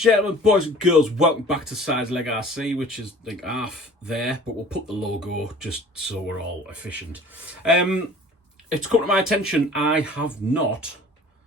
gentlemen, boys and girls, welcome back to Size Leg RC, which is like half there, but we'll put the logo just so we're all efficient. It's come to my attention, I have not,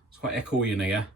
it's quite echoey in here,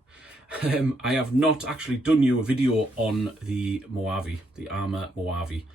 I have not actually done you a video on the Mojave, the Arrma Mojave.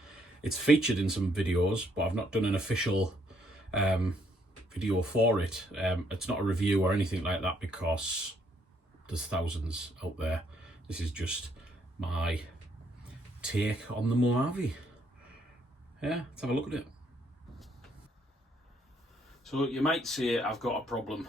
It's featured in some videos, but I've not done an official video for it. It's not a review or anything like that because there's thousands out there. This is just my take on the Mojave. Yeah, let's have a look at it. So you might say I've got a problem.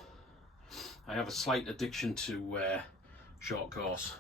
I have a slight addiction to short course.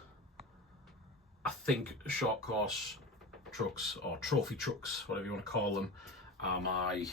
I think short course trucks, or trophy trucks, whatever you want to call them, are my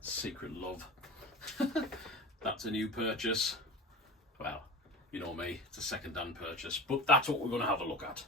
secret love. That's a new purchase. Well, you know me, it's a second-hand purchase, but that's what we're going to have a look at.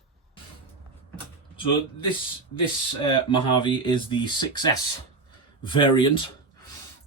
So this Mojave is the 6S variant.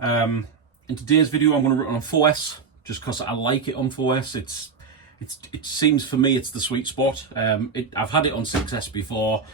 In today's video, I'm going to run it on 4S, just because I like it on 4S. It seems for me it's the sweet spot. I've had it on 6S before.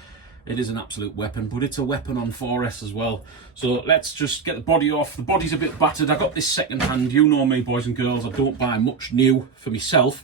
It is an absolute weapon, but it's a weapon on 4S as well. So let's just get the body off. The body's a bit battered. I got this second hand. You know me, boys and girls. I don't buy much new for myself.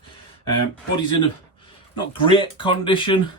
Body's in a not great condition.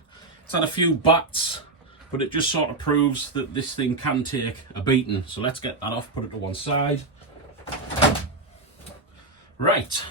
It's had a few bats, but it just sort of proves that this thing can take a beating. So let's get that off, put it to one side. Right.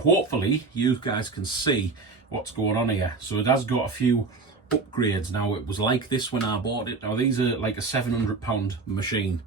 Hopefully you guys can see what's going on here. So it has got a few upgrades. Now, it was like this when I bought it. Now these are like a £700 machine,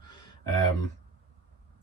and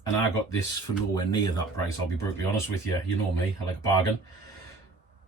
I got this for nowhere near that price. I'll be brutally honest with you. You know me, I like a bargain.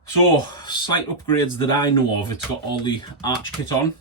So slight upgrades that I know of. It's got all the arch kit on,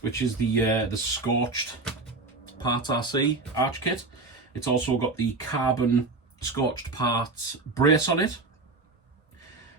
which is the scorched parts RC arch kit. It's also got the carbon scorched parts brace on it.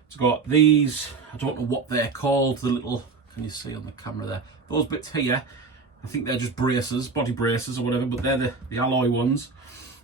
It's got these, I don't know what they're called, the little, can you see on the camera there? Those bits here, I think they're just braces, body braces or whatever, but they're the alloy ones.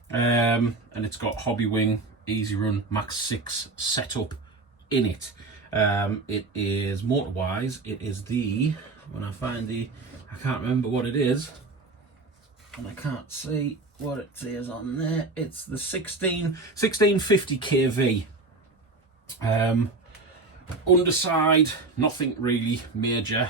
And it's got Hobby Wing Easy Run Max 6 setup in it. It is motor-wise, it is the, when I find I can't remember what it is, and I can't see what it says on there. It's the 1650 kV. Underside, nothing really major.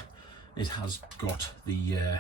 It has got the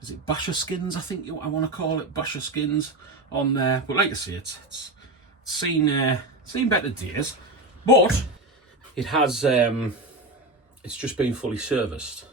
is it basher skins, I think I want to call it, basher skins on there, but like I say, it's seen better days, but it has it's just been fully serviced.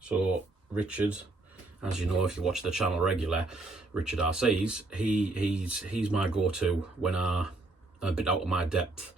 So Richard, as you know if you watch the channel regular, Richard RCs, he's my go-to when I'm a bit out of my depth.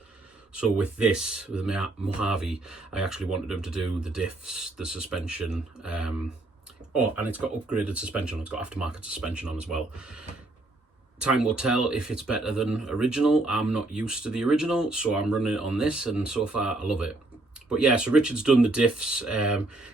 So with this, with the Mojave, I actually wanted him to do the diffs, the suspension, and it's got upgraded suspension. It's got aftermarket suspension on as well. Time will tell if it's better than original. I'm not used to the original, so I'm running it on this, and so far I love it. But yeah, so Richard's done the diffs,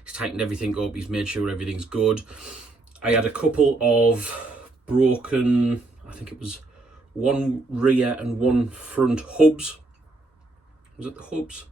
he's tightened everything up, he's made sure everything's good. I had a couple of broken, I think it was one rear and one front hubs. Was it the hubs?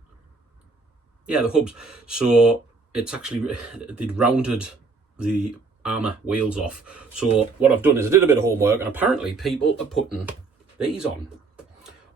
Yeah, the hubs. So it's actually, they'd rounded the Arrma wheels off. So what I've done is I did a bit of homework, and apparently people are putting these on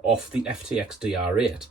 off the FTX DR8.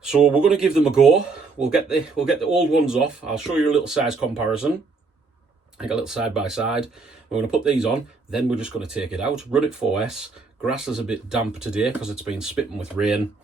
So we're going to give them a go. We'll get the old ones off. I'll show you a little size comparison, like a little side by side. We're going to put these on, then we're just going to take it out, run it 4S. Grass is a bit damp today because it's been spitting with rain.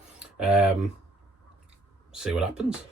See what happens.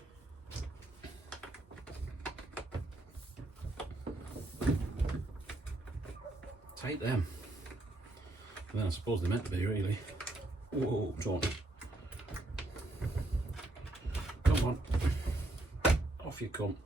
Tight them. And then I suppose they're meant to be, really. Whoa, don't. Come on. Off you come.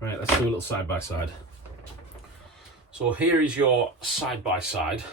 Right, let's do a little side by side. So here is your side by side.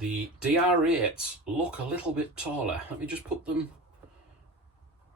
The DR8s look a little bit taller. Let me just put them,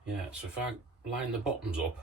yeah, so if I line the bottoms up,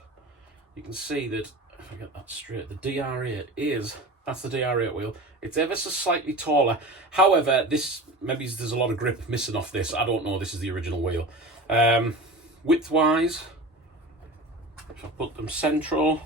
you can see that, if I get that straight, the DR8 is, that's the DR8 wheel. It's ever so slightly taller. However, this, maybe there's a lot of grip missing off this. I don't know, this is the original wheel. width-wise, if I put them central,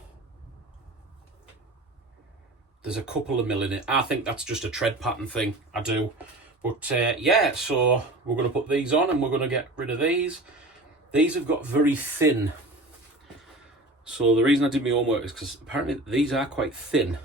there's a couple of mil in it. I think that's just a tread pattern thing, I do. But yeah, so we're going to put these on and we're going to get rid of these. These have got very thin. So the reason I did my homework is because apparently these are quite thin,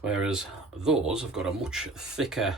whereas those have got a much thicker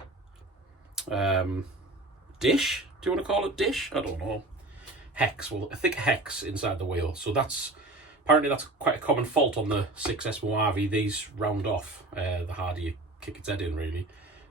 dish. Do you want to call it dish? I don't know. Hex, well, a thick hex inside the wheel. So apparently that's quite a common fault on the 6S Mojave. These round off the harder you kick its head in, really.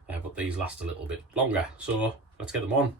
But these last a little bit longer. So let's get them on.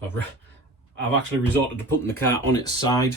So I've actually resorted to putting the car on its side.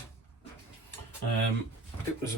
It was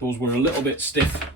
those were a little bit stiff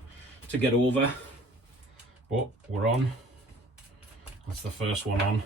to get over, but we're on. That's the first one on.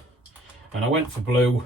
And I went for blue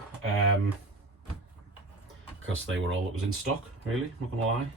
because they were all that was in stock, really, not gonna lie.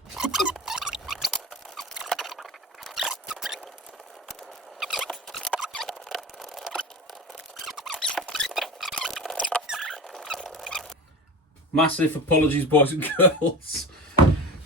Massive apologies, boys and girls.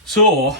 So,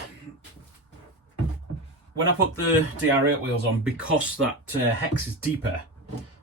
when I put the DR8 wheels on, because that hex is deeper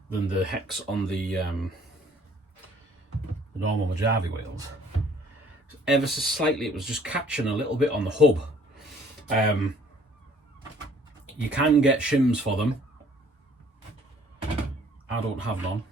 than the hex on the normal Mojave wheels, ever so slightly it was just catching a little bit on the hub. You can get shims for them. I don't have none,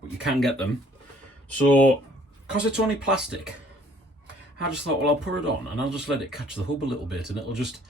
but you can get them. So, because it's only plastic, I just thought, well, I'll put it on and I'll just let it catch the hub a little bit, and it'll just,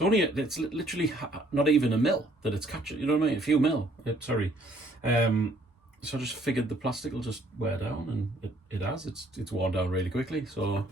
it's literally not even a mil that it's catching, you know what I mean? A few mil, sorry. So I just figured the plastic will just wear down, and it has. It's worn down really quickly. So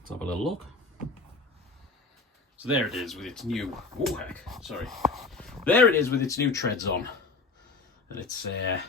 let's have a little look. So there it is with its new, oh heck, sorry. There it is with its new treads on, and it's the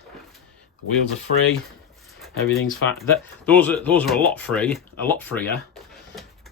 wheels are free. Everything's fine. Those are a lot freer.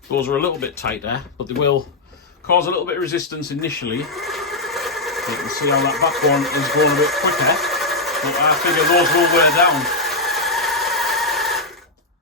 Those are a little bit tighter, but they will cause a little bit of resistance initially. You can see how that back one is going a bit quicker, but I figure those will wear down.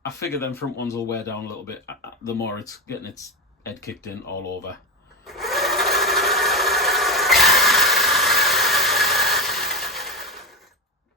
I figure them front ones will wear down a little bit the more it's getting its head kicked in all over.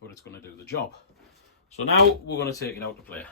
But it's going to do the job. So now we're going to take it out to play.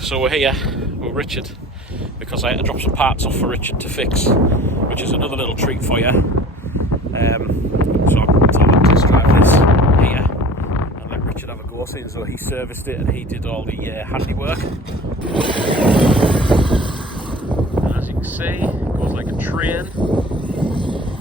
So we're here with Richard because I had to drop some parts off for Richard to fix, which is another little treat for you. So I'll test drive this here and let Richard have a go since so he serviced it and he did all the handiwork. And as you can see, it goes like a train.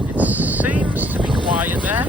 It seems to be quiet there.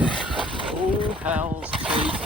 Oh, hell's teeth.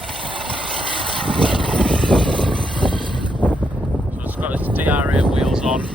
So it's got its DR8 wheels on.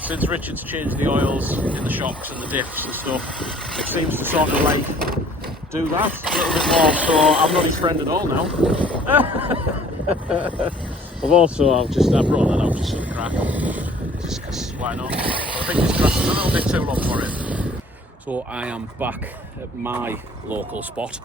Since Richard's changed the oils in the shocks and the diffs and stuff, it seems to sort of like do that a little bit more, so I'm not his friend at all now. I've brought that out just for the crack, just because why not? I think this grass is a little bit too long for it. So I am back at my local spot,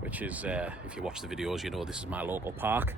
which is, if you watch the videos you know this is my local park.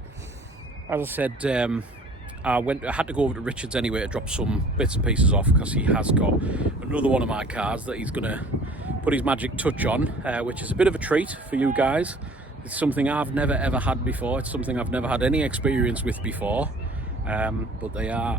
As I said, I had to go over to Richard's anyway to drop some bits and pieces off because he has got another one of my cars that he's going to put his magic touch on, which is a bit of a treat for you guys. It's something I've never ever had before. It's something I've never had any experience with before, but they are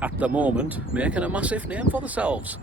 at the moment making a massive name for themselves.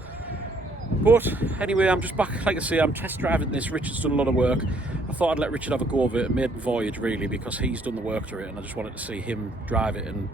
But anyway, I'm just back, like I say, I'm test driving this. Richard's done a lot of work. I thought I'd let Richard have a go of it, maiden voyage really, because he's done the work to it and I just wanted to see him drive it and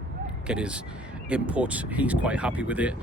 get his input. He's quite happy with it.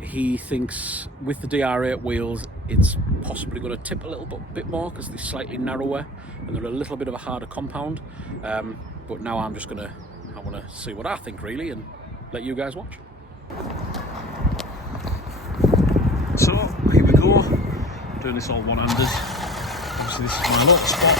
He thinks with the DR8 wheels it's possibly going to tip a little bit more because they're slightly narrower and they're a little bit of a harder compound. But now I want to see what I think really and let you guys watch. So here we go, doing this all one-handed. Obviously this is my lock spot.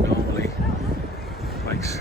Normally likes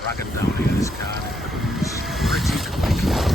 dragging down here, this car becomes pretty complicated.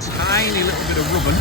Tiny little bit of rubbing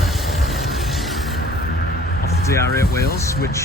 off the DR8 wheels, which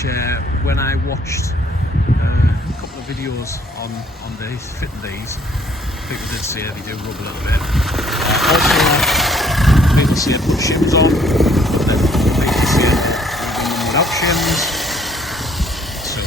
when I watched a couple of videos on these, fitting these, people did say they do rub a little bit. Also, people say put shims on, and then people say rubbing them without shims. So,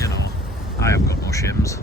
you know, I have got no shims.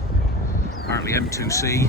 Apparently M2C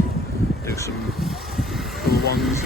do some cool ones, or,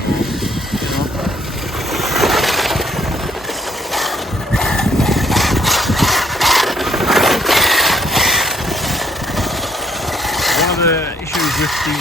you know. The issues with the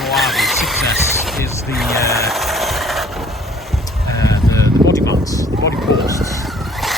Mojave 6S is the body mounts, the body posts.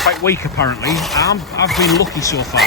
Quite weak apparently. I've been lucky so far.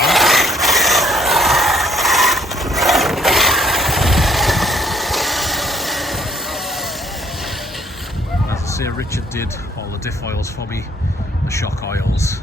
As I say, Richard did all the diff oils for me, the shock oils.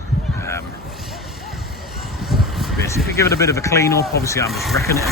Basically give it a bit of a clean up. Obviously I'm just wrecking it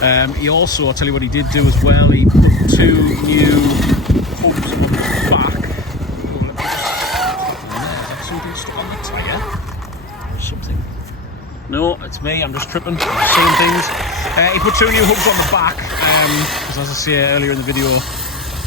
again. He also, I'll tell you what he did do as well, he put 2 new hubs on the back. Is something stuck on the tyre? Or something? No, it's me, I'm just tripping, I'm seeing things. He put 2 new hubs on the back, because as I say earlier in the video,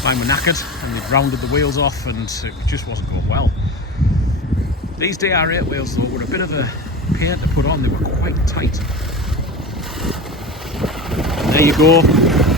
mine were knackered and they'd rounded the wheels off and it just wasn't going well. These DR8 wheels though were a bit of a pain to put on, they were quite tight. And there you go,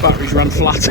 batteries ran flat.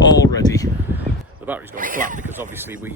Already. The battery's gone flat because obviously we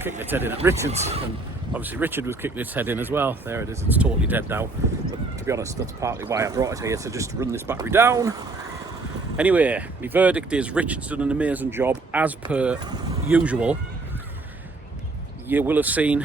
kicked its head in at Richard's, and obviously Richard was kicking its head in as well. There it is, it's totally dead now. But to be honest, that's partly why I brought it here, to just run this battery down. Anyway, my verdict is Richard's done an amazing job, as per usual. You will have seen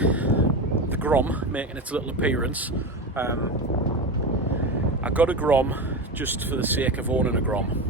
the Grom making its little appearance. I got a Grom just for the sake of owning a Grom,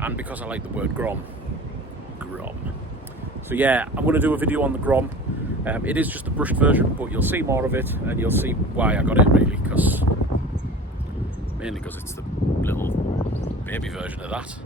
and because I like the word Grom. So yeah, I'm going to do a video on the Grom. It is just the brushed version, but you'll see more of it, and you'll see why I got it really, mainly because it's the little baby version of that.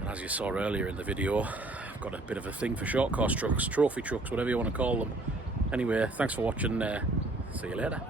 And as you saw earlier in the video, I've got a bit of a thing for short course trucks, trophy trucks, whatever you want to call them. Anyway, thanks for watching. See you later.